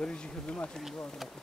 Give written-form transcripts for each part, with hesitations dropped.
Veriš jih od domačega dva otroka.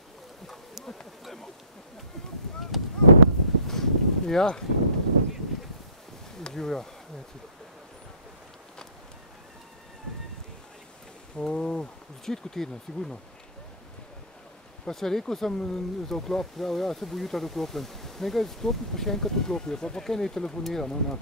Ja. Živjo, reci. V začetku tedna, sigurno. Pa se rekel sem za vklop, ja, se bo jutri vklopljen. Nekaj sklopi pa še enkrat vklopijo, pa kaj ne telefonira, no,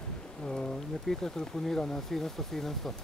ne Petra telefonira na 700.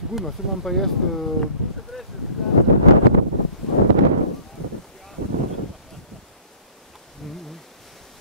Sigurno, se imam pa jaz...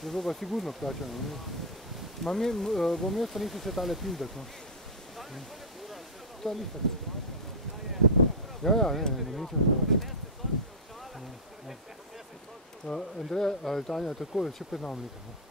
Zato pa sigurno plačano. Bom jaz pa nisem se tale pildek, no. To je listek. Ja, ne, ničem drugače. Andreja, ali Tanja, tako je še pred nami nekaj.